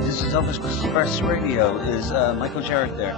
This is Elvis Express Radio. Is Michael Jarrett there?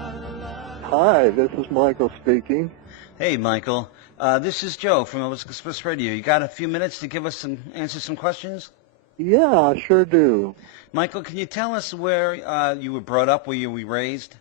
Hi, this is Michael speaking. Hey, Michael. This is Joe from Elvis Express Radio. You got a few minutes to give us answer some questions? Yeah, I sure do. Michael, can you tell us where you were brought up, where you were raised?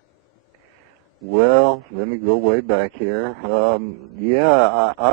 Well, let me go way back here. I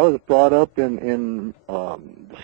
was brought up in the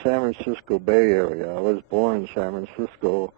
San Francisco Bay Area. I was born in San Francisco,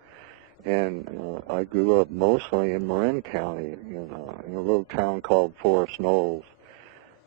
and I grew up mostly in Marin County, in a little town called Forest Knolls,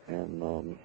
and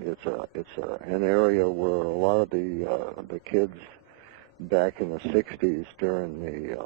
it's an area where a lot of the kids back in the '60s during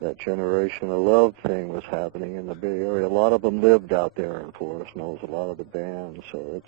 that Generation of Love thing was happening in the Bay Area. A lot of them lived out there in Forest Knolls, a lot of the bands, so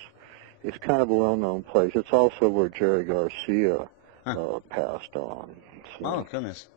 it's kind of a well-known place. It's also where Jerry Garcia passed on. So, oh, goodness.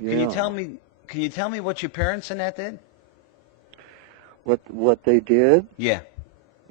yeah. Can you tell me what your parents and that did? What they did? Yeah.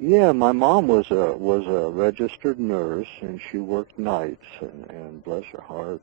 Yeah, my mom was a registered nurse, and she worked nights, and bless her heart.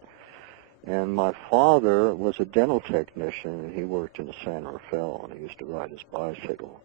And my father was a dental technician, and he worked in San Rafael, and he used to ride his bicycle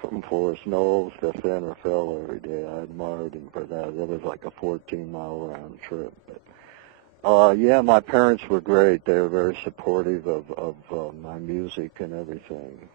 from Forest Knolls to San Rafael every day. I admired him for that. It was like a 14-mile round trip. But yeah, my parents were great. They were very supportive of my music and everything.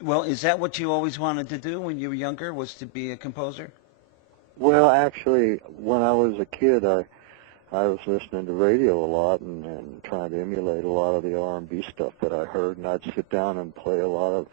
Well, is that what you always wanted to do when you were younger, was to be a composer? Well, actually, when I was a kid, I was listening to radio a lot and trying to emulate a lot of the R&B stuff that I heard, and I'd sit down and play a lot of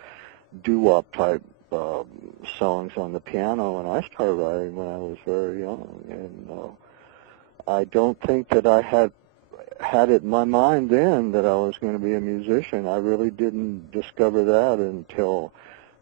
doo-wop type songs on the piano, and I started writing when I was very young, and I don't think that I had it in my mind then that I was going to be a musician. I really didn't discover that until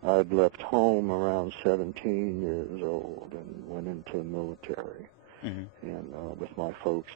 I'd left home around 17 years old and went into the military. Mm-hmm. And with my folks'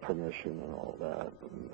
permission and all that. And,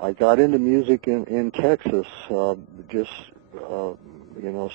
I got into music in Texas, just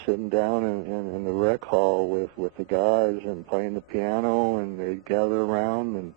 sitting down in the rec hall with the guys and playing the piano, and they'd gather around and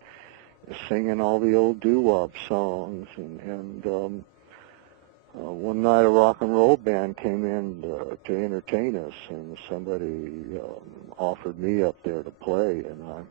singing all the old doo-wop songs. And one night a rock and roll band came in to entertain us, and somebody offered me up there to play, and I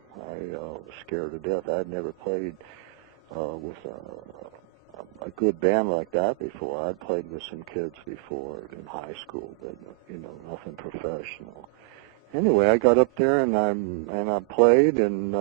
was scared to death. I'd never played with a good band like that before. I'd played with some kids before in high school, but nothing professional. Anyway, I got up there and I played and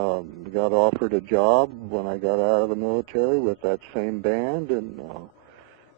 got offered a job when I got out of the military with that same band, and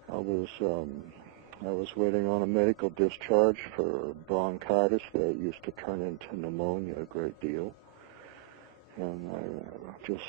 I was waiting on a medical discharge for bronchitis that used to turn into pneumonia a great deal. And I just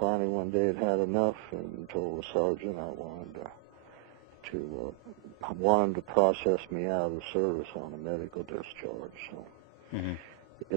finally one day had enough and told the sergeant I wanted him to process me out of the service on a medical discharge. So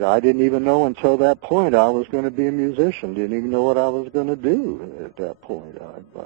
I didn't even know until that point I was going to be a musician. Didn't even know what I was going to do at that point. I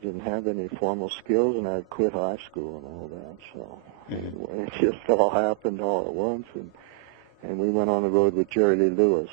didn't have any formal skills, and I'd quit high school and all that. So anyway, it just all happened all at once, and we went on the road with Jerry Lee Lewis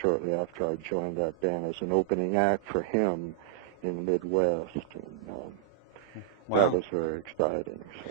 shortly after I joined that band as an opening act for him in the Midwest, and wow. That was very exciting. So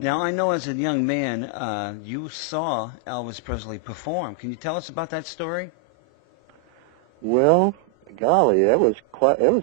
now, I know as a young man, you saw Elvis Presley perform. Can you tell us about that story? Well, golly, it was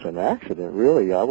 an accident, really. I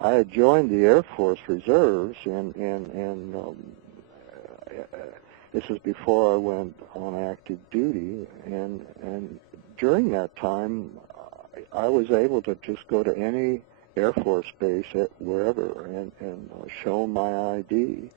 had joined the Air Force Reserves, and this is before I went on active duty, and during that time, I was able to just go to any Air Force base wherever and show my ID,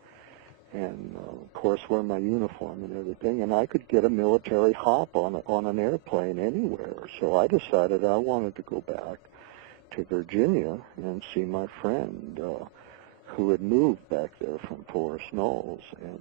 and of course wear my uniform and everything, and I could get a military hop on an airplane anywhere. So I decided I wanted to go back to Virginia and see my friend who had moved back there from Forest Knolls, and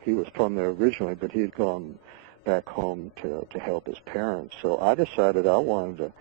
he was from there originally, but he had gone back home to help his parents. So I decided I wanted to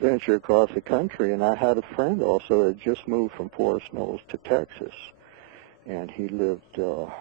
venture across the country, and I had a friend also who had just moved from Forest Knolls to Texas, and he lived right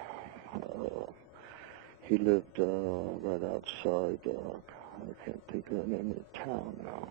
outside. I can't think of the name of the town now.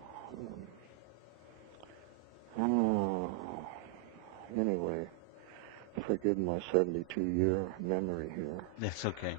Oh, anyway, forgive my 72-year memory here. That's okay.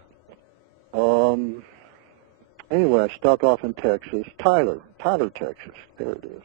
Anyway, I stopped off in Texas, Tyler, Texas. There it is.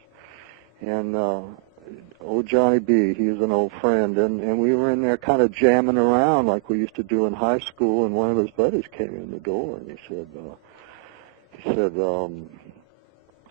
And old Johnny B, he was an old friend, and we were in there kind of jamming around like we used to do in high school. And one of his buddies came in the door, and he said,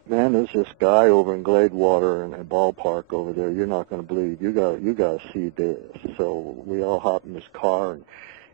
man, there's this guy over in Gladewater in a ballpark over there. You're not going to believe. You got to see this. So we all hopped in this car, and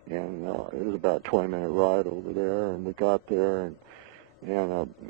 it was about a 20-minute ride over there. And we got there, and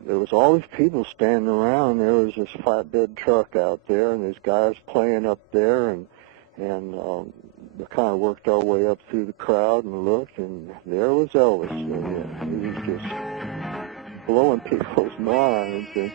there was all these people standing around. There was this flatbed truck out there, and these guys playing up there, and we kind of worked our way up through the crowd and looked, and there was Elvis. And he was just blowing people's minds, and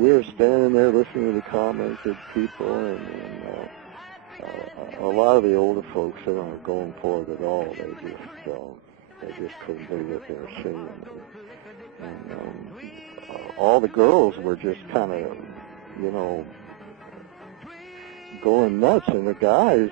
we were standing there listening to the comments of people, and a lot of the older folks, they weren't going for it at all. They just couldn't believe what they were seeing. And all the girls were just kind of, going nuts, and the guys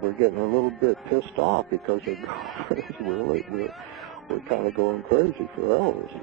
were getting a little bit pissed off because their girlfriends were kind of going crazy for Elvis.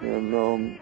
And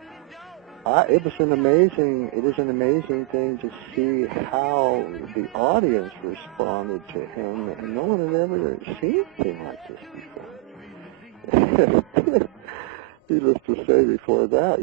it was an amazing thing to see how the audience responded to him, and no one had ever seen anything like this before. Needless to say, before that,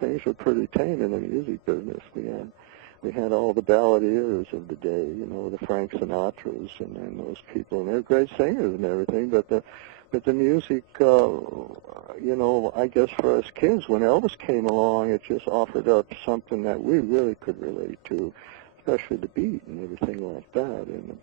things were pretty tame in the music business. We had all the balladeers of the day, the Frank Sinatras and those people, and they're great singers and everything. But the music, I guess for us kids, when Elvis came along, it just offered up something that we really could relate to, especially the beat and everything like that. And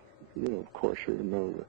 of course, you remember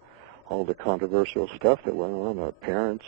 all the controversial stuff that went on. Our parents,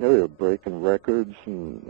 they were breaking records and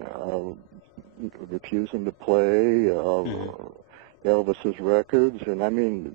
refusing to play Elvis's records, and I mean,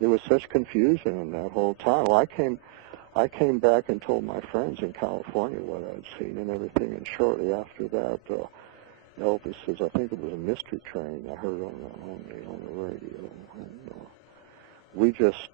there was such confusion in that whole time. Well, I came back and told my friends in California what I'd seen and everything, and shortly after that, Elvis's, I think it was a Mystery Train, I heard on the radio. And, we just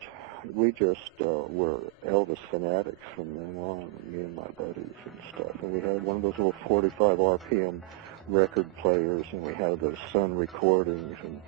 were Elvis fanatics from then on, me and my buddies and stuff. And we had one of those little 45 RPM record players, and we had those Sun recordings, and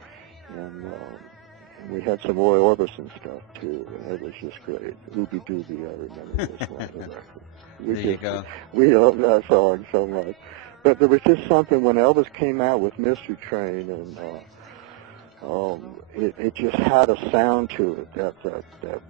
we had some Roy Orbison stuff too, and it was just great. Ooby Dooby, I remember this one of the records. There you go. We loved that song so much. But there was just something when Elvis came out with Mystery Train, and it just had a sound to it, that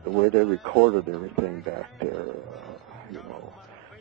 the way they recorded everything back there,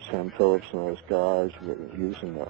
Sam Phillips and those guys were using the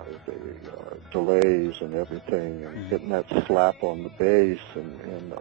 delays and everything, and getting that slap on the bass, and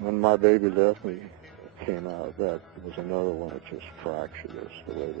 when My Baby Left Me came out, that was another one that just fractured us, the way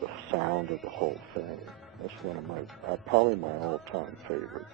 the sound of the whole thing. That's one of probably my all-time favorite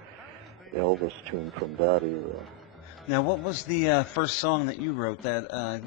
Elvis tune from that era. Now, what was the first song that you wrote that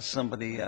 somebody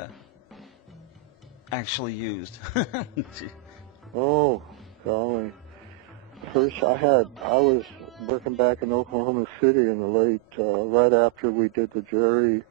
actually used? Oh, golly. First, I was working back in Oklahoma City in the late, right after we did the Jerry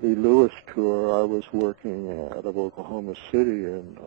Lee Lewis tour. I was working out of Oklahoma City, and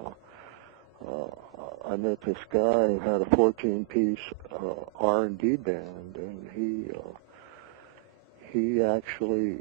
I met this guy who had a 14-piece R&B band, and he actually,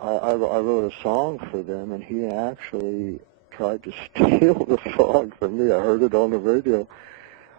I wrote a song for them, and he actually tried to steal the song from me. I heard it on the radio.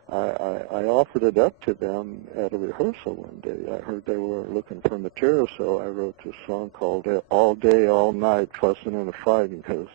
I offered it up to them at a rehearsal one day. I heard they were looking for material, so I wrote this song called All Day, All Night, Trusting in the Fighting, because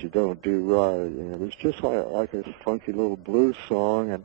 you don't do right. And it was just like a funky little blues song, and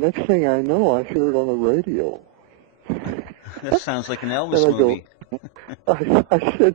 next thing I know, I hear it on the radio. That sounds like an Elvis movie. I said,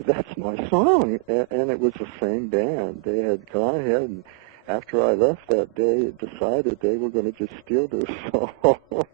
that's my song, and it was the same band. They had gone ahead, and after I left that day, decided they were going to just steal this song.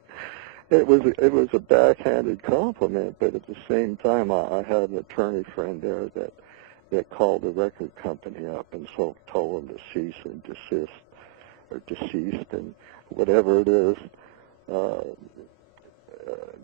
It was a backhanded compliment, but at the same time, I had an attorney friend there that called the record company up and so told them to cease and desist, or deceased, and whatever it is.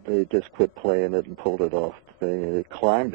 they just quit playing it and pulled it off the thing. And it climbed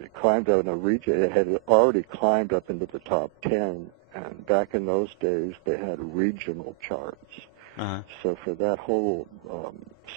up in a region. It had already climbed up into the top 10. And back in those days, they had regional charts. Uh-huh. So for that whole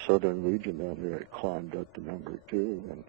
southern region down there, it climbed up to number 2. And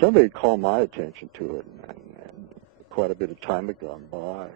somebody called my attention to it, and quite a bit of time had gone by.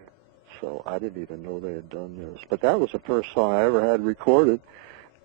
So I didn't even know they had done this. But that was the first song I ever had recorded.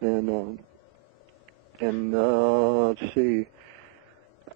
And let's see,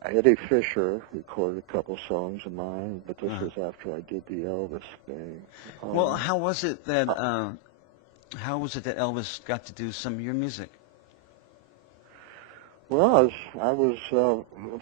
Eddie Fisher recorded a couple songs of mine, but this was after I did the Elvis thing. Well, how was it that Elvis got to do some of your music? Well, I was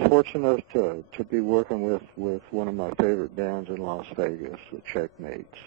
fortunate to be working with one of my favorite bands in Las Vegas, the Checkmates.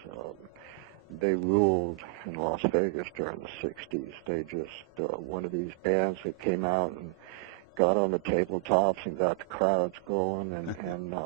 They ruled in Las Vegas during the 60s. They just, one of these bands that came out and got on the tabletops and got the crowds going, and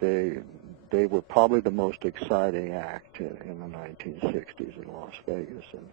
they were probably the most exciting act in the 1960s in Las Vegas. And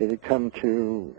it had come to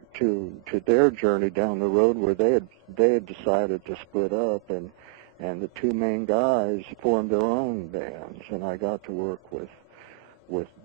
their journey down the road where they had decided to split up, and the two main guys formed their own bands, and I got to work with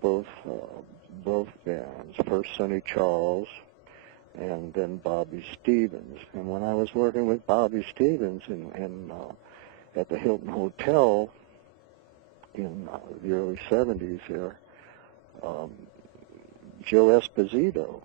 both bands. First Sonny Charles, and then Bobby Stevens. And when I was working with Bobby Stevens at the Hilton Hotel in the early 70s there, Joe Esposito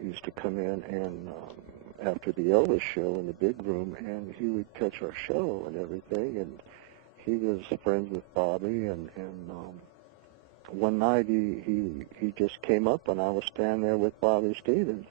used to come in and after the Elvis show in the big room, and he would catch our show and everything, and he was friends with Bobby, and one night he just came up and I was standing there with Bobby Stevens,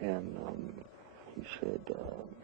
and he said,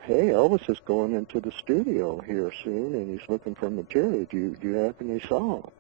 hey, Elvis is going into the studio here soon and he's looking for material. Do you have any songs?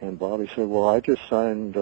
And Bobby said, well, I just signed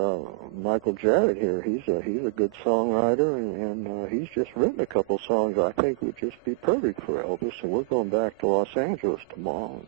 Michael Jarrett here. He's a good songwriter, and he's just written a couple songs I think would just be perfect for Elvis, and we're going back to Los Angeles tomorrow,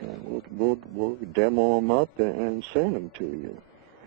and we'll demo them up and send them to you.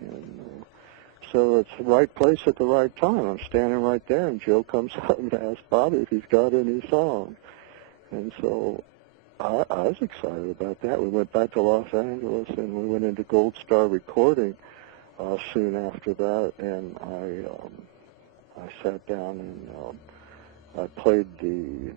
And so it's the right place at the right time. I'm standing right there, and Joe comes up and asks Bobby if he's got any songs. And so I was excited about that. We went back to Los Angeles, and we went into Gold Star Recording soon after that, and I sat down and I played the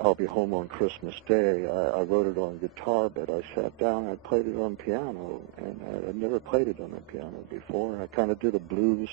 I'll Be Home on Christmas Day. I wrote it on guitar, but I sat down and I played it on piano, and I'd never played it on the piano before. I kind of did a blues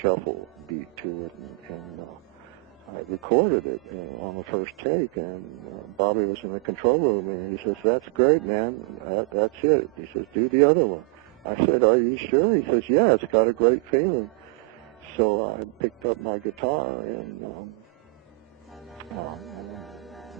shuffle beat to it, and I recorded it on the first take, and Bobby was in the control room, and he says, that's great, man, that's it. He says, do the other one. I said, are you sure? He says, yeah, it's got a great feeling. So I picked up my guitar and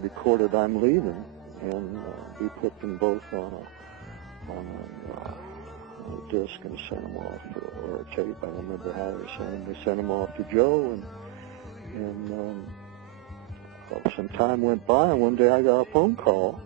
recorded I'm Leaving, and we put them both on a disc and sent them off, or a tape. I don't remember how they sent them. They sent them off to Joe, and some time went by, and one day I got a phone call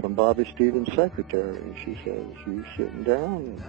from Bobby Stevens' secretary, and she says, you sitting down?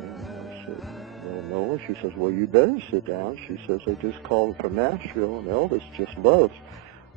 And I said, well, no. She says, well, you better sit down. She says, they just called from Nashville, and Elvis just loves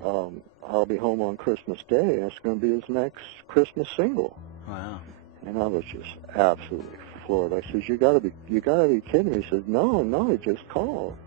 I'll Be Home on Christmas Day. That's going to be his next Christmas single. Wow. And I was just absolutely floored. I says, you gotta be kidding me. He says, no, he just called.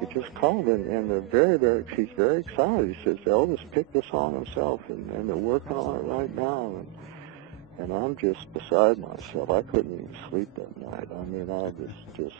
He just called, and they're he's very excited. He says, Elvis picked the song himself, and they're working on it right now, and I'm just beside myself. I couldn't even sleep that night. I mean, I was just,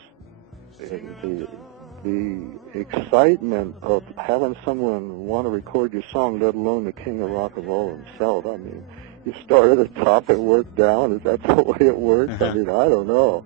the excitement of having someone want to record your song, let alone the king of rock and roll himself. I mean, you start at the top and work down. Is that the way it works? I mean, I don't know.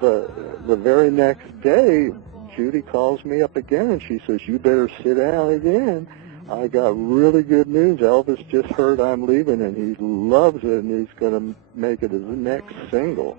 The very next day, Judy calls me up again, and she says, you better sit down again. I got really good news. Elvis just heard I'm Leaving, and he loves it, and he's going to make it his next single.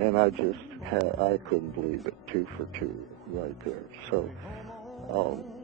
And I couldn't believe it, 2 for 2 right there. So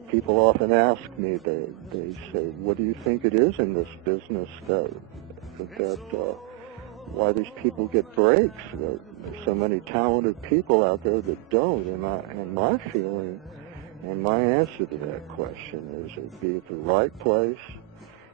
people often ask me, they say, what do you think it is in this business that why these people get breaks. There's so many talented people out there that don't. And my feeling and my answer to that question is it'd be at the right place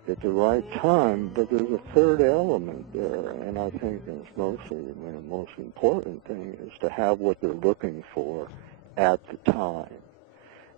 at the right time, but there's a third element there, and I think it's mostly the most important thing is to have what they're looking for at the time.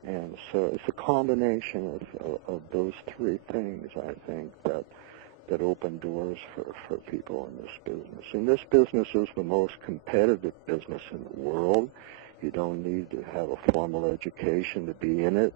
And so it's a combination of those three things, I think, that open doors for people in this business. And this business is the most competitive business in the world. You don't need to have a formal education to be in it.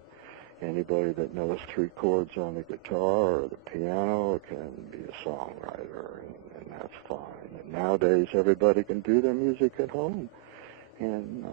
Anybody that knows 3 chords on the guitar or the piano can be a songwriter, and that's fine. And nowadays, everybody can do their music at home and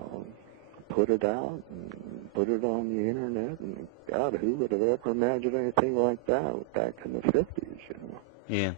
put it out and put it on the internet. And God, who would have ever imagined anything like that back in the 50s, you know? Yeah.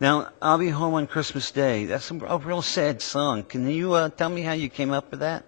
Now, I'll Be Home on Christmas Day. That's a real sad song. Can you tell me how you came up with that?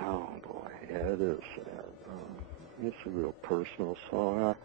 Oh, boy, yeah, it is sad. It's a real personal song.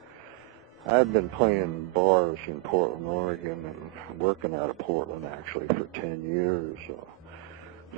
I've been playing bars in Portland, Oregon, and working out of Portland, actually, for 10 years,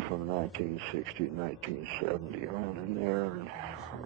from 1960 to 1970, around in there. And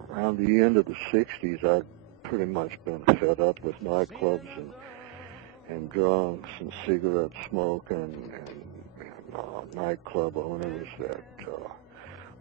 around the end of the 60s, I'd pretty much been fed up with nightclubs and drunks and cigarette smoke and nightclub owners that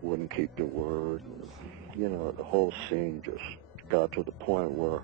wouldn't keep their word. And, you know, the whole scene just got to the point where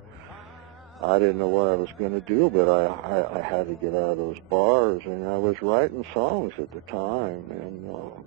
I didn't know what I was going to do, but I had to get out of those bars, and I was writing songs at the time and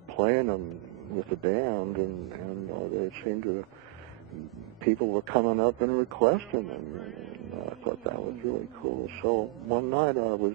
playing them with the band, and they seemed to, people were coming up and requesting them, and I thought that was really cool. So one night I was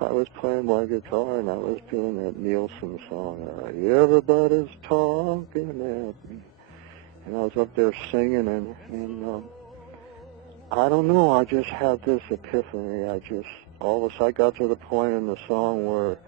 I was playing my guitar, and I was doing that Nielsen song, Everybody's Talking at Me. And I was up there singing, and I don't know, I just had this epiphany. All of a sudden, I got to the point in the song where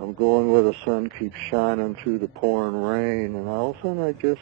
I'm going where the sun keeps shining through the pouring rain, and all of a sudden I just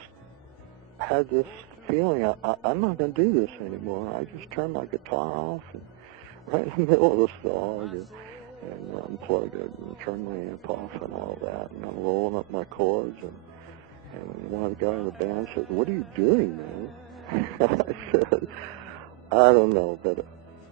had this feeling, I'm not going to do this anymore. I just turned my guitar off, and right in the middle of the song, and unplugged it, and turned my amp off and all that, and I'm rolling up my chords, and one of the guys in the band said, "What are you doing, man?" I said, "I don't know, but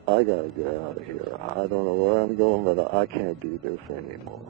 I got to get out of here. I don't know where I'm going, but I can't do this anymore."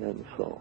And so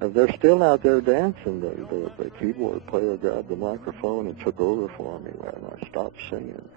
they're still out there dancing. The keyboard player grabbed the microphone and took over for me when I stopped singing.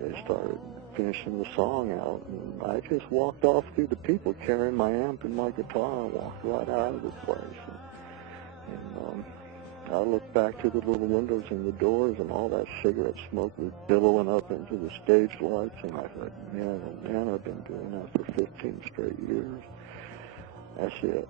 And they started finishing the song out, and I just walked off through the people carrying my amp and my guitar and walked right out of the place. And I looked back to the little windows and the doors, and all that cigarette smoke was billowing up into the stage lights, and I thought, man, oh man, I've been doing that for 15 straight years. That's it.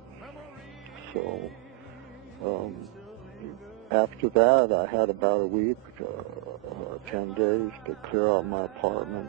So after that, I had about a week, 10 days to clear out my apartment,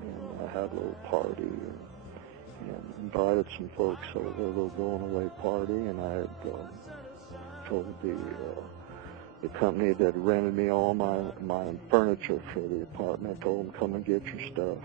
and I had a little party and invited some folks over, a little going-away party, and I had told the company that rented me all my furniture for the apartment. I told them, come and get your stuff.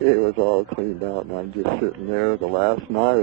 It was all cleaned out, and I'm just sitting there the last night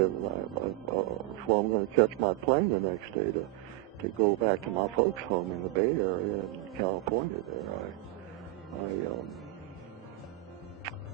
before I'm going to catch my plane the next day to go back to my folks' home in the Bay Area in California. There,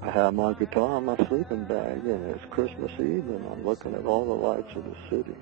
I have my guitar in my sleeping bag, and it's Christmas Eve, and I'm looking at all the lights of the city.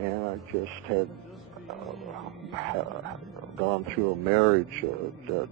And I just had gone through a marriage that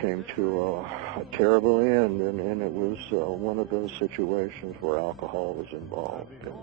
came to a terrible end, and it was one of those situations where alcohol was involved, and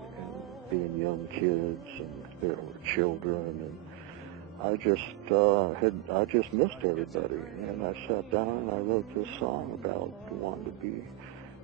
being young kids, and there were children, and I just missed everybody, and I sat down and I wrote this song about wanting to be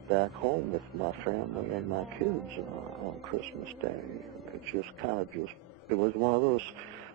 back home with my family and my kids on Christmas Day. It was one of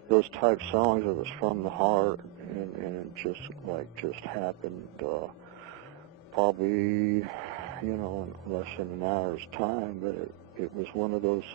those type songs that was from the heart, and it just happened probably, in less than an hour's time, but it was one of those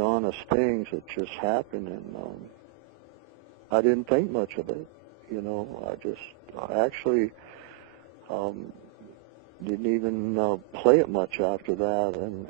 honest things that just happened, and I didn't think much of it, didn't even play it much after that, and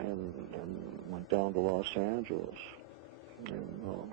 went down to Los Angeles, and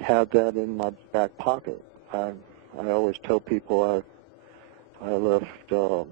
had that in my back pocket. I always tell people I left, I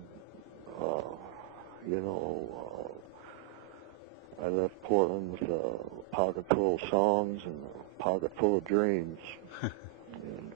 left Portland with a pocket full of songs and a pocket full of dreams, and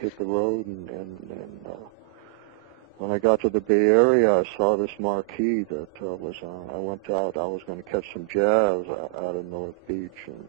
hit the road. And when I got to the Bay Area, I saw this marquee that was on. I went out. I was going to catch some jazz out of North Beach, and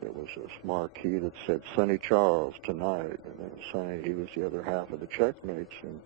there was this marquee that said Sonny Charles tonight, and then Sonny, he was the other half of the Checkmates, and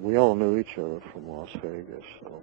we all knew each other from Las Vegas. So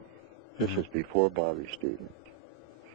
this was before Bobby Stevens.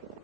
So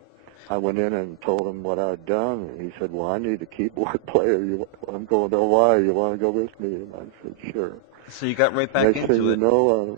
I went in and told him what I'd done, and he said, "Well, I need a keyboard player. I'm going to Hawaii. You want to go with me?" And I said, "Sure." So you got right back Next into thing it. you know,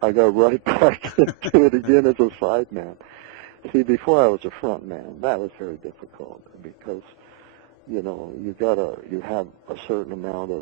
I got right back into it again as a sideman. See, before I was a front man, that was very difficult because, you have a certain amount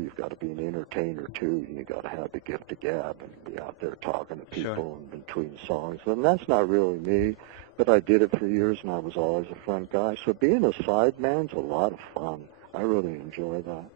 you've got to be an entertainer too. You got to have the gift of gab and be out there talking to people in between songs. And that's not really me, but I did it for years, and I was always a front guy. So being a sideman's a lot of fun. I really enjoy that.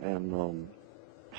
And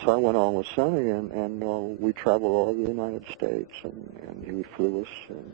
so I went on with Sonny, and we traveled all over the United States, and he flew us and,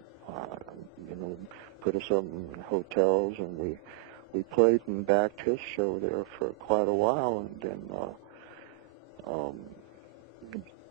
put us up in hotels, and we played and backed his show there for quite a while, and then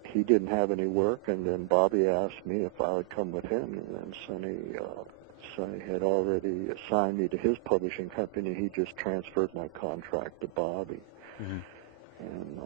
he didn't have any work, and then Bobby asked me if I would come with him, and then Sonny had already assigned me to his publishing company. He just transferred my contract to Bobby. Mm-hmm. And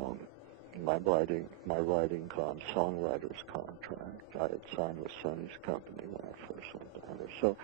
my songwriter's contract I had signed with Sonny's company when I first went down there. So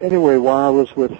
anyway, while I was with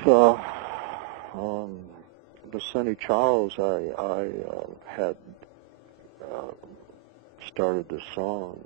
Sonny Charles, I had started this song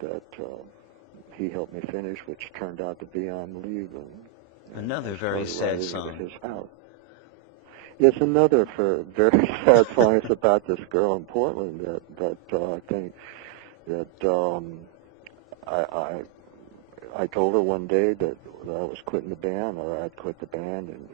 that he helped me finish, which turned out to be "I'm Leaving." Another very sad song. His house. It's another very sad song. It's about this girl in Portland that I think that I told her one day that I was quitting the band, or I'd quit the band, and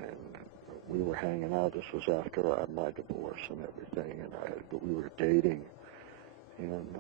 we were hanging out. This was after I had my divorce and everything, and we were dating, and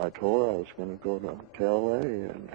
I told her I was going to go to L.A. and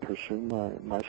pursue my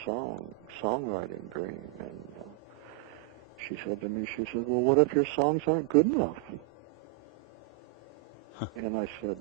songwriting dream, and she said to me, "Well, what if your songs aren't good enough?" Huh. And I said,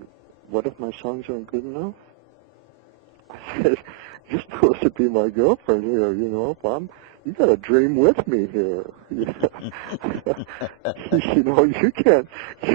"What if my songs aren't good enough?" I said, "You're supposed to be my girlfriend here, you got to dream with me here. You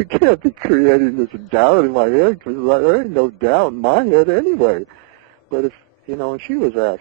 can't be creating this doubt in my head, because there ain't no doubt in my head anyway." But if and she was hurt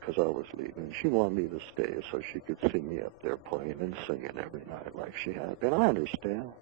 because I was leaving. She wanted me to stay so she could see me up there playing and singing every night like she had been. I understand.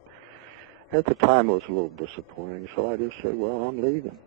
At the time, it was a little disappointing, so I just said, "Well, I'm leaving."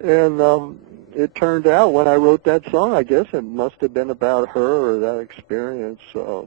And it turned out when I wrote that song, I guess it must have been about her or that experience, it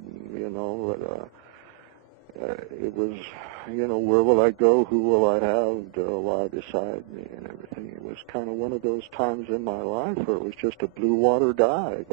was, where will I go, who will I have to lie beside me and everything. It was kind of one of those times in my life where it was just a blue water dive.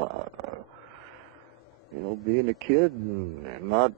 Being a kid and not,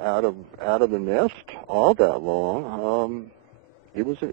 out of the nest all that long, it was a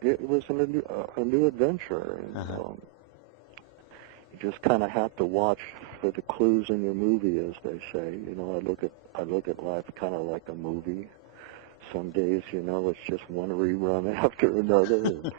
new adventure, and you just kind of have to watch for the clues in your movie, as they say. I look at life kind of like a movie. Some days, it's just one rerun after another. And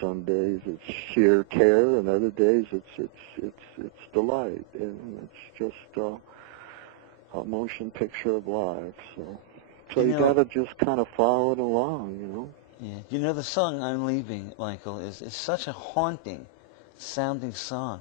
some days it's sheer terror, and other days it's delight, and it's just a motion picture of life. So you gotta just kind of follow it along, Yeah, the song "I'm Leaving," Michael, is such a haunting sounding song.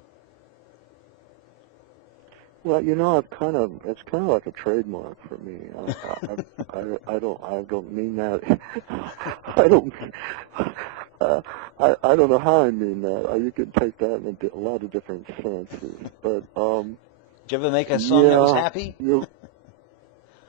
Well, it's kind of like a trademark for me. I don't mean that. I don't know how I mean that. You can take that in a lot of different senses. But Did you ever make a song that was happy?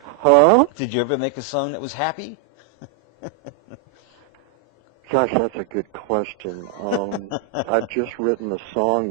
Huh? Did you ever make a song that was happy? Gosh, that's a good question. I've just written a song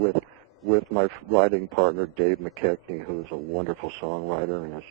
with my writing partner Dave McKechnie, who's a wonderful songwriter and has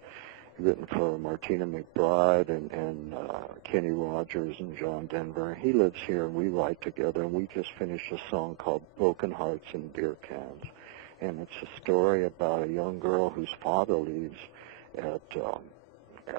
written for Martina McBride and Kenny Rogers and John Denver. He lives here, and we write together, and we just finished a song called Broken Hearts in Beer Cans. And it's a story about a young girl whose father leaves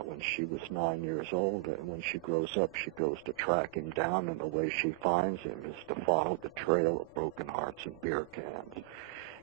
when she was 9 years old, and when she grows up, she goes to track him down, and the way she finds him is to follow the trail of broken hearts and beer cans.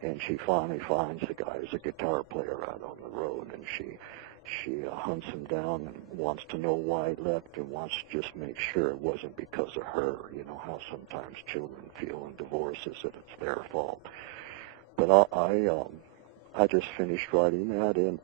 And she finally finds the guy who's a guitar player out on the road, and she hunts him down and wants to know why he left, and wants to just make sure it wasn't because of her. You know how sometimes children feel in divorces that it's their fault. But I just finished writing that, and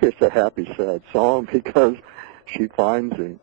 it's a happy, sad song because she finds him,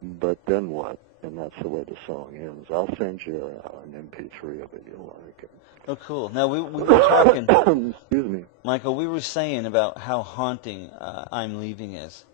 but then what? And that's the way the song ends. I'll send you an MP3 of it. You'll like it. Oh, cool. Now, we were talking, excuse me. Michael, we were saying about how haunting I'm Leaving is.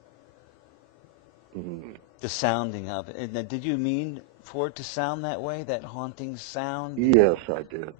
Mm-hmm. The sounding of it. And did you mean for it to sound that way, that haunting sound? Yes, I did.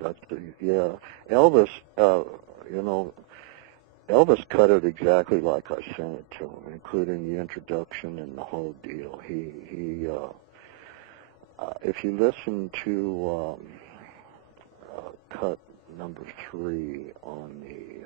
Yeah. Elvis, Elvis cut it exactly like I sent it to him, including the introduction and the whole deal. If you listen to cut number 3 on the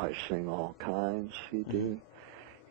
I Sing All Kinds CD,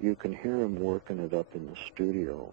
Mm-hmm. you can hear him working it up in the studio,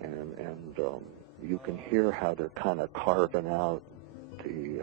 and you can hear how they're kind of carving out the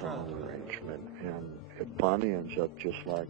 song arrangement, and it finally ends up just like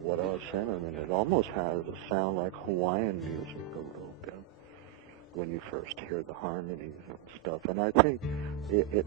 what I was sending, and it almost has a sound like Hawaiian music a little bit when you first hear the harmonies and stuff. And I think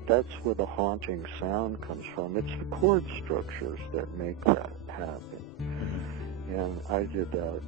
that's where the haunting sound comes from. It's the chord structures that make that happen. Mm-hmm. And I did that.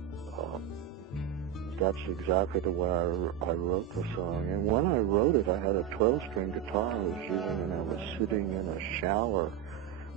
That's exactly the way I wrote the song. And when I wrote it, I had a 12-string guitar I was using, and I was sitting in a shower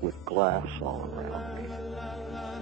with glass all around me,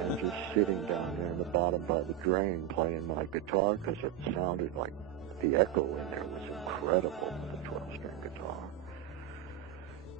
and just sitting down there in the bottom by the drain playing my guitar, because it sounded like the echo in there was incredible with a 12-string guitar.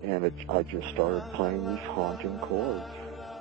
And I just started playing these haunting chords,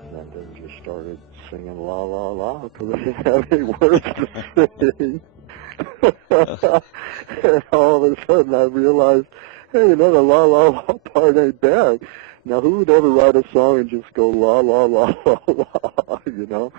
and then just started singing la la la because I didn't have any words to sing. And all of a sudden I realized, hey, the la la la part ain't bad. Now who would ever write a song and just go la la la la la? You know,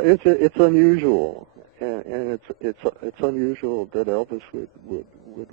it's unusual, and it's unusual that Elvis would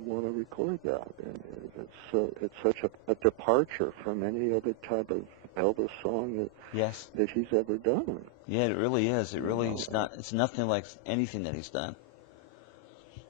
want to record that, and it's such a departure from any other type of Elvis song that he's ever done. Yeah, it really is. It really is not. It's nothing like anything that he's done.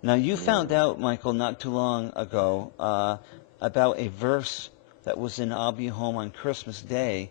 Now, you found out, Michael, not too long ago, about a verse that was in "I'll Be Home on Christmas Day"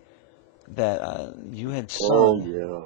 that you had sung. Oh yeah.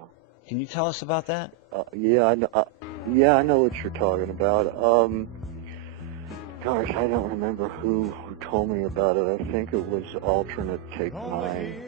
Can you tell us about that? Yeah, I know what you're talking about. Gosh, I don't remember who told me about it. I think it was Alternate Take 9.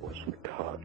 Was the cut,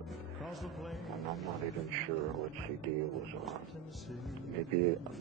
and I'm not even sure what CD it was on.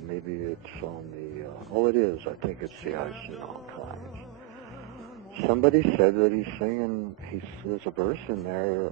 Maybe it's on the. It is. I think it's the I Sing All Kinds. Somebody said that he's singing. There's a verse in there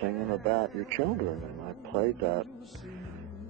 singing about your children, and I played that.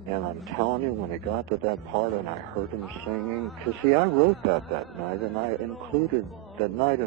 And I'm telling you, when it got to that part and I heard him singing, because see, I wrote that night, and I included that night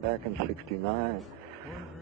back in '69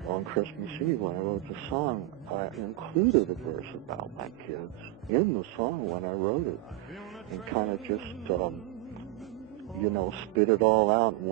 on Christmas Eve when I wrote the song. I included a verse about my kids in the song when I wrote it, and kind of just spit it all out in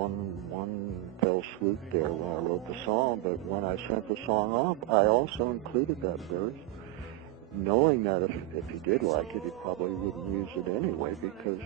one fell swoop there when I wrote the song. But when I sent the song off, I also included that verse, knowing that if he did like it, he probably wouldn't use it anyway, because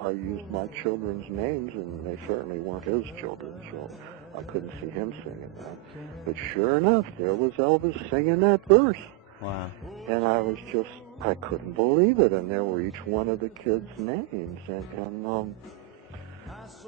I used my children's names, and they certainly weren't his children, so I couldn't see him singing that. But sure enough, there was Elvis singing that verse. Wow. And I couldn't believe it, and there were each one of the kids' names, and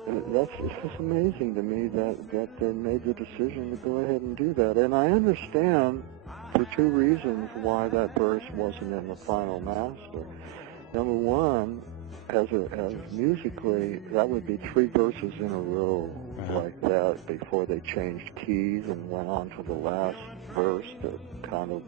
it's just amazing to me that they made the decision to go ahead and do that. And I understand for two reasons why that verse wasn't in the final master. Number one, as musically, that would be three verses in a row like that before they changed keys and went on to the last verse to kind of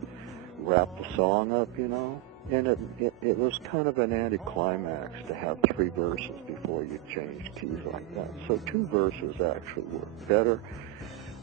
wrap the song up, you know. And it was kind of an anticlimax to have three verses before you changed keys like that. So two verses actually worked better.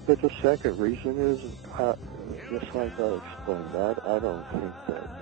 But the second reason is, just like I explained, I don't think that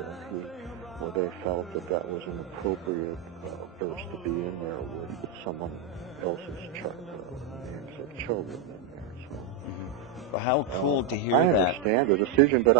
they felt that was an appropriate verse to be in there with someone else's names of children in there. So, Well, how cool to hear I that. understand the decision, but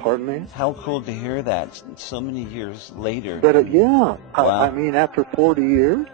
pardon me? How cool to hear that so many years later. But yeah, Wow. I mean, after 40 years,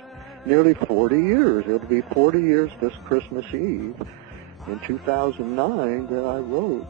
nearly 40 years, it'll be 40 years this Christmas Eve in 2009 that I wrote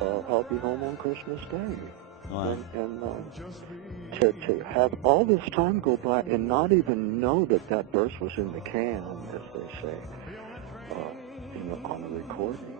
I'll Be Home on Christmas Day. Wow. And to have all this time go by and not even know that verse was in the can, as they say, on the recording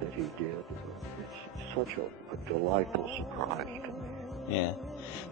that he did. It's such a delightful surprise to me. Yeah.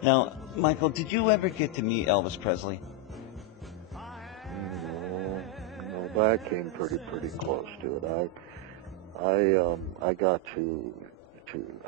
Now, Michael, did you ever get to meet Elvis Presley? No, but I came pretty close to it.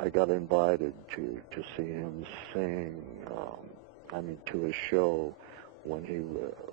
I got invited to see him sing. To a show when he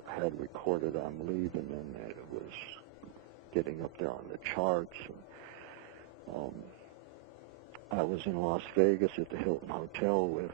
had recorded "I'm Leaving," and it was getting up there on the charts. And, I was in Las Vegas at the Hilton Hotel with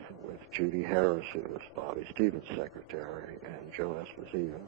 Judy Harris, who was Bobby Stevens' secretary, and Joe Esposito.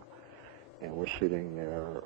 And we're sitting there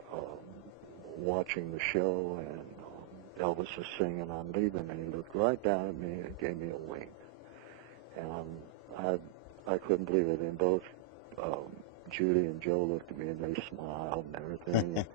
watching the show, and Elvis is singing "I'm Leaving," and he looked right down at me and gave me a wink. And I couldn't believe it. And both Judy and Joe looked at me and they smiled and everything.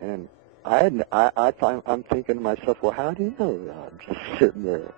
And I'm thinking to myself, well, how do you know that? I'm just sitting there.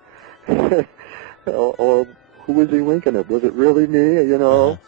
or who was he winking at? Was it really me, you know?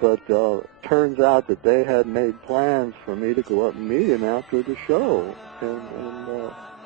But turns out that they had made plans for me to go up and meet him after the show, and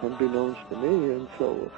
unbeknownst to me. And so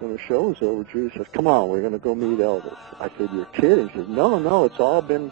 when the show was over, Judy says, "Come on, we're going to go meet Elvis." I said, "You're kidding." She says, "No, it's all been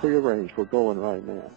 prearranged. We're going right now."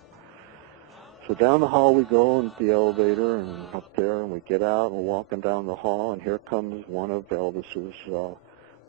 So down the hall we go in the elevator and up there, and we get out and we're walking down the hall, and here comes one of Elvis's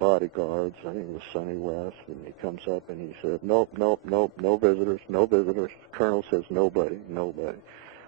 bodyguards. I think it was Sonny West, and he comes up and he said, "Nope, no visitors, no visitors." Colonel says, "Nobody."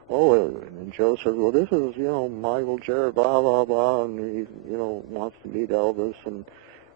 Oh, and Joe says, "Well, this is, Michael Jarrett, blah, blah, blah, and he, wants to meet Elvis, and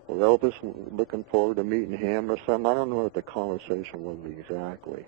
Elvis looking forward to meeting him or something." I don't know what the conversation was exactly.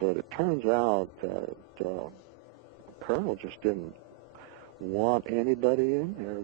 But it turns out that Colonel just didn't want anybody in there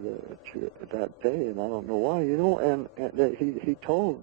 that day, and I don't know why. And he told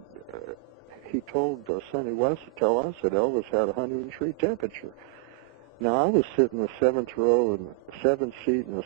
Sonny West to tell us that Elvis had 103 temperature. Now I was sitting in the seventh row and seventh seat and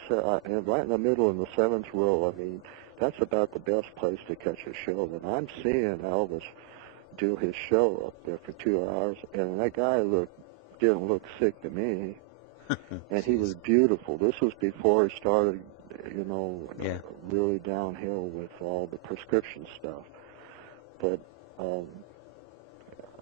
right in the middle in the seventh row. I mean, that's about the best place to catch a show. And I'm seeing Elvis do his show up there for 2 hours, and that guy didn't look sick to me. And he was beautiful. This was before he started, really downhill with all the prescription stuff. But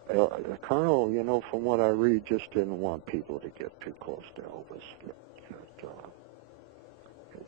the Colonel, from what I read, just didn't want people to get too close to Elvis.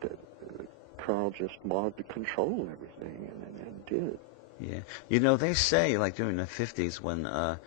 The Colonel just wanted to control everything, and did. Yeah. They say, like during the 50s, when a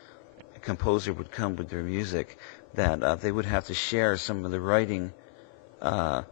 composer would come with their music, that they would have to share some of the writing, at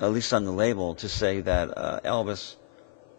least on the label, to say that Elvis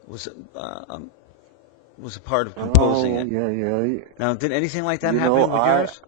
was a part of composing it. Yeah. Now, did anything like that happen with yours?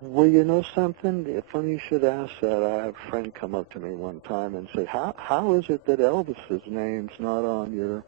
Well, you know something? Funny you should ask that. I had a friend come up to me one time and say, "How is it that Elvis's name's not on your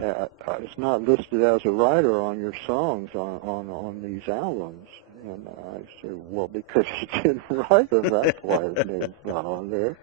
it's not listed as a writer on your songs on these albums?" And I said, "Well, because he didn't write them. That's why his name's not on there."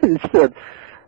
He said,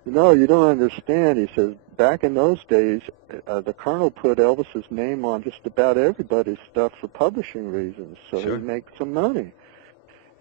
No, you don't understand. He says, back in those days, the Colonel put Elvis's name on just about everybody's stuff for publishing reasons, so Sure. he'd make some money.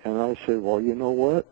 And I said, well, you know what?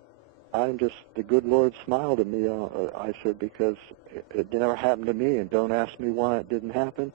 The good Lord smiled at me. I said, because it never happened to me, and don't ask me why it didn't happen.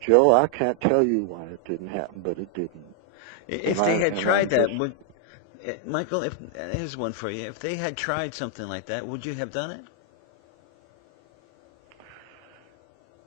Joe, I can't tell you why it didn't happen, but it didn't. If they had tried that, would Michael? Here's one for you. If they had tried something like that, would you have done it?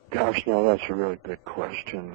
Gosh, no, that's a really good question.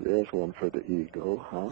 There's one for the ego, huh?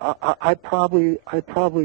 I probably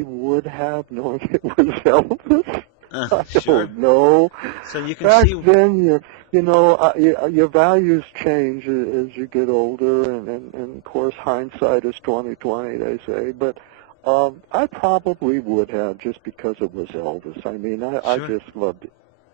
would have, knowing it was Elvis. I Sure. don't know. So you can Back see. then, your values change as you get older, and of course hindsight is 20/20, they say. But I probably would have, just because it was Elvis. I mean, I Sure. just loved it.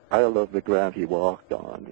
I loved the ground he walked on,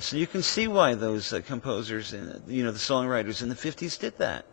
So you can see why those composers and the songwriters in the '50s did that.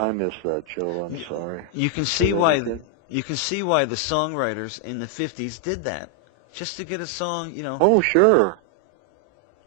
I miss that, Joe. I'm sorry. You can Say see that why. again? You can see why the songwriters in the '50s did that, just to get a song. Oh, sure.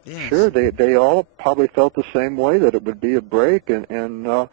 Yes. Sure, they all probably felt the same way, that it would be a break, and they'd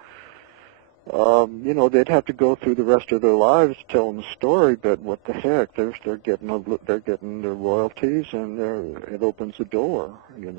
have to go through the rest of their lives telling the story. But what the heck, they're getting their royalties, and it opens the door. Yeah.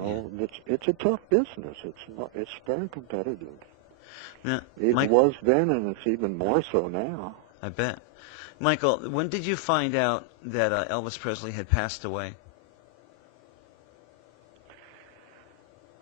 It's a tough business. It's very competitive. Now, It was then, and it's even more so now. I bet. Michael, when did you find out that Elvis Presley had passed away?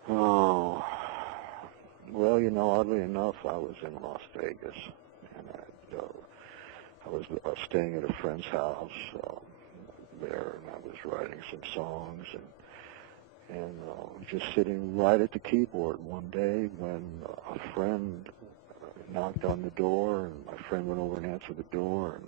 Oh, well, oddly enough, I was in Las Vegas, and I was staying at a friend's house there, and I was writing some songs, and just sitting right at the keyboard one day when a friend knocked on the door, and my friend went over and answered the door,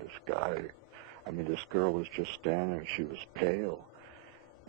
and this girl was just standing, and she was pale,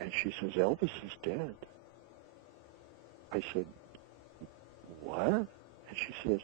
and she says, "Elvis is dead." I said, "What?" And she says,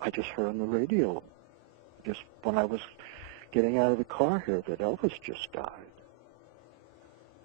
"I just heard on the radio, just when I was getting out of the car here, that Elvis just died."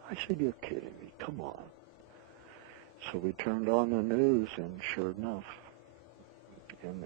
I said, "You're kidding me, come on." So we turned on the news, and sure enough, and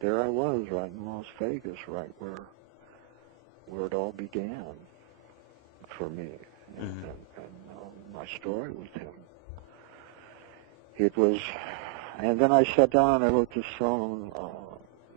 there I was, right in Las Vegas, right where it all began for me, and my story with him. It was, and then I sat down and I wrote this song,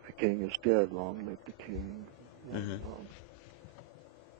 "The King is Dead, Long Live the King." And,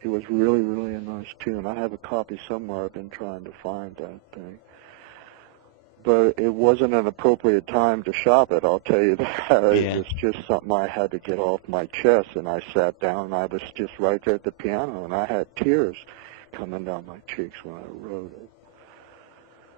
it was really, really a nice tune. I have a copy somewhere. I've been trying to find that thing. But it wasn't an appropriate time to shop it, I'll tell you that. Yeah. It was just something I had to get off my chest, and I sat down, and I was just right there at the piano, and I had tears coming down my cheeks when I wrote it.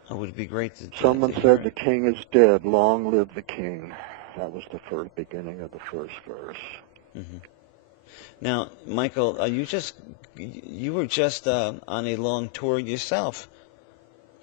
Oh, would it be great to Someone to said, hear "The king is dead, long live the king." That was the beginning of the first verse. Mm-hmm. Now, Michael, you were just on a long tour yourself.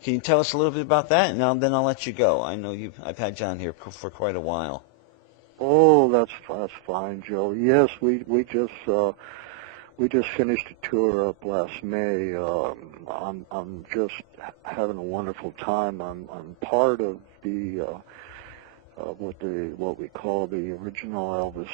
Can you tell us a little bit about that? And then I'll let you go. I know I've had John here for quite a while. Oh, that's fine, Joe. Yes, we just finished a tour up last May. I'm just having a wonderful time. I'm part of the what we call the original Elvis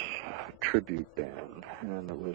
tribute band, and it was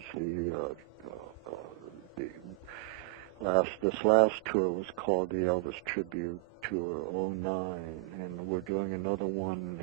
this last tour was called the Elvis Tribute Tour '09, and we're doing another one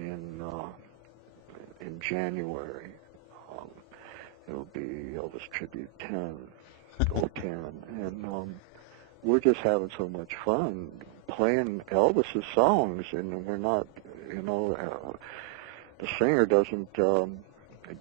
in January. It'll be Elvis Tribute 10, and we're just having so much fun playing Elvis's songs, and we're not, the singer doesn't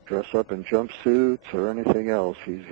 dress up in jumpsuits or anything else. He's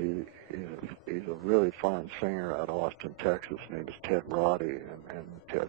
a really fine singer out of Austin, Texas. His name is Ted Roddy, and Ted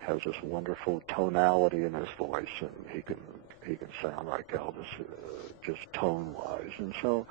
has this wonderful tonality in his voice, and he can sound like Elvis, just tone-wise. And so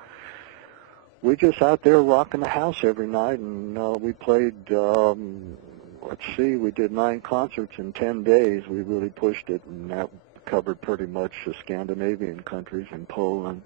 we're just out there rocking the house every night, and we played, we did 9 concerts in 10 days. We really pushed it, and that covered pretty much the Scandinavian countries and Poland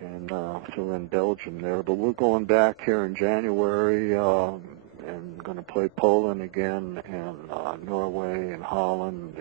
and so in Belgium there. But we're going back here in January and going to play Poland again and Norway and Holland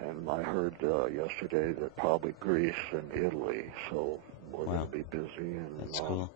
and I heard yesterday that probably Greece and Italy. So we're going to be busy. And that's cool.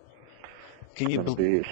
Can you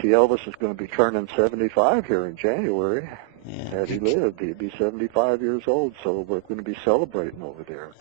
see, Elvis is going to be turning 75 here in January. Yeah. Had he lived, he'd be 75 years old. So we're going to be celebrating over there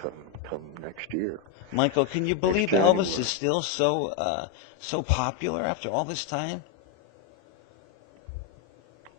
come next year. Michael, can you believe Elvis is still so popular after all this time?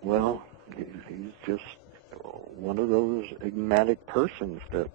Well, he's just one of those enigmatic persons that,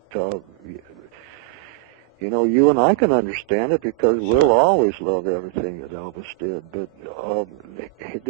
you and I can understand it because we'll always love everything that Elvis did. But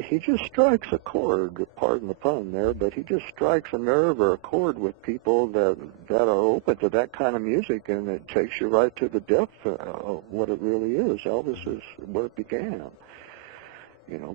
he just strikes a chord, pardon the pun there, but he just strikes a nerve or a chord with people that are open to that kind of music, and it takes you right to the depth of what it really is. Elvis is where it began.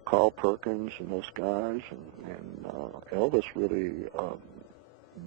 Carl Perkins and those guys, and Elvis really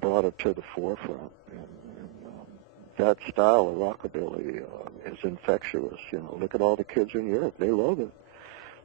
brought it to the forefront. And that style of rockabilly is infectious. Look at all the kids in Europe; they love it.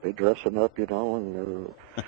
They dressing up, in their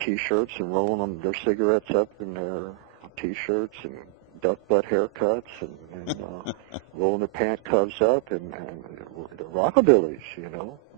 T-shirts and rolling their cigarettes up in their T-shirts and duck butt haircuts and rolling their pant cuffs up and the rockabillys.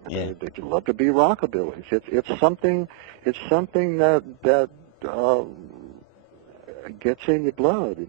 Yeah. They love to be rockabillys. It's something that gets in your blood.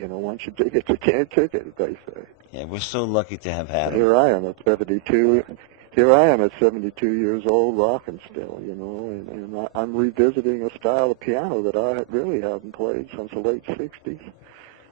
Once you dig it, you can't kick it, they say. Yeah, we're so lucky to have had him. Here I am at 72. Here I am at 72 years old, rocking still. And I'm revisiting a style of piano that I really haven't played since the late '60s.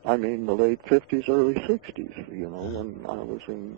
I mean, the late '50s, early '60s. When I was in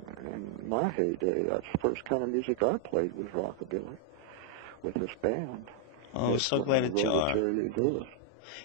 my heyday, that's the first kind of music I played was rockabilly with this band. Oh, we're so glad that you are. Jerry Lee Lewis.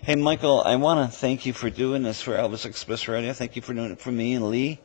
Hey, Michael, I want to thank you for doing this for Elvis Express Radio. Thank you for doing it for me and Lee.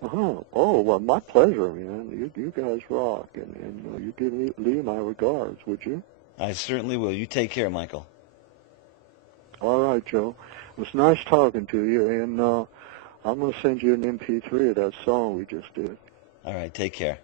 Oh, well, my pleasure, man. You guys rock, and you give Lee my regards, would you? I certainly will. You take care, Michael. All right, Joe. It was nice talking to you, and I'm going to send you an MP3 of that song we just did. All right, take care.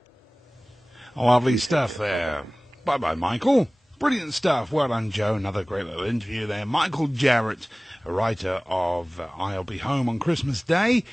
Lovely stuff there. Bye-bye, Michael. Brilliant stuff. Well done, Joe. Another great little interview there. Michael Jarrett, a writer of I'll Be Home on Christmas Day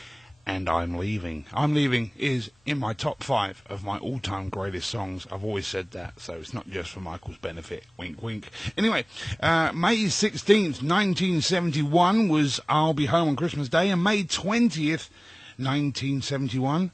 and I'm Leaving. I'm Leaving is in my top 5 of my all-time greatest songs. I've always said that, so it's not just for Michael's benefit. Wink, wink. Anyway, May 16th, 1971 was I'll Be Home on Christmas Day, and May 20th, 1971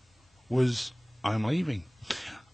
was I'm Leaving.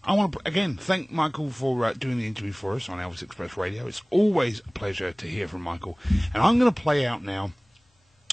I want to, again, thank Michael for doing the interview for us on Elvis Express Radio. It's always a pleasure to hear from Michael. And I'm going to play out now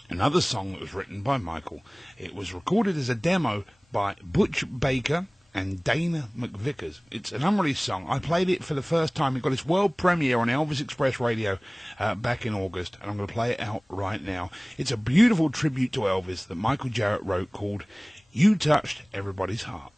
another song that was written by Michael. It was recorded as a demo by Butch Baker and Dana McVickers. It's an unreleased song. I played it for the first time. It got its world premiere on Elvis Express Radio back in August, and I'm going to play it out right now. It's a beautiful tribute to Elvis that Michael Jarrett wrote called You Touched Everybody's Heart.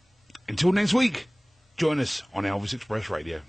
Until next week, join us on Elvis Express Radio.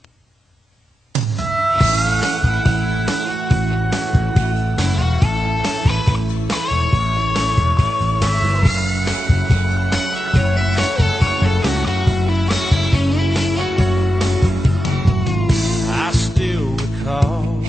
I still recall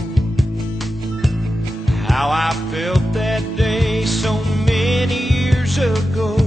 how I felt that day so many years ago.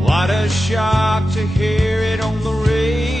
What a shock to hear it on the radio.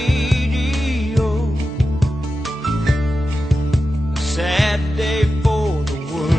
A sad day for the world.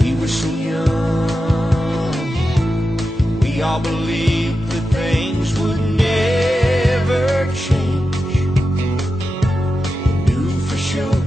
We were so young. We all believed that things would never change. Knew for sure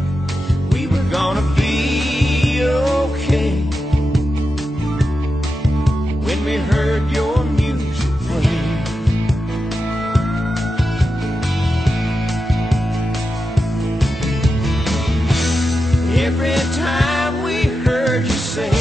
we were gonna be okay. When we heard your music play, every time we heard you say,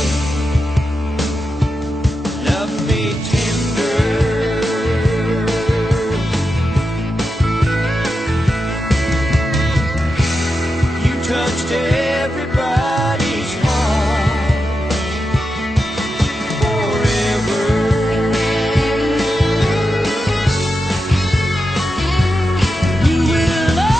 love me tender,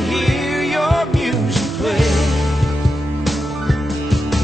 can't hear your music play.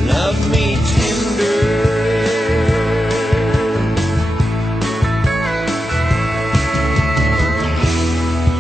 Love me tender.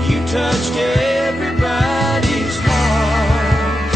You touched everybody's heart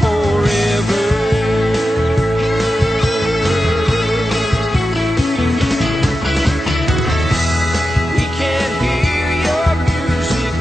forever. We can't hear your music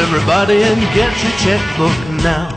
Everybody, and get your checkbook now.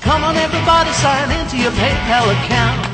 Come on, everybody, sign into your PayPal account.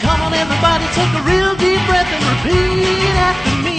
Come on, everybody, take a real deep breath and repeat after me.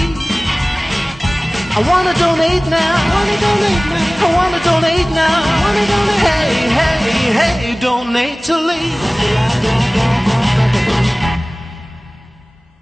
I wanna donate now. I wanna donate now. I wanna donate now. I wanna donate. Hey, hey, hey, donate to Lee.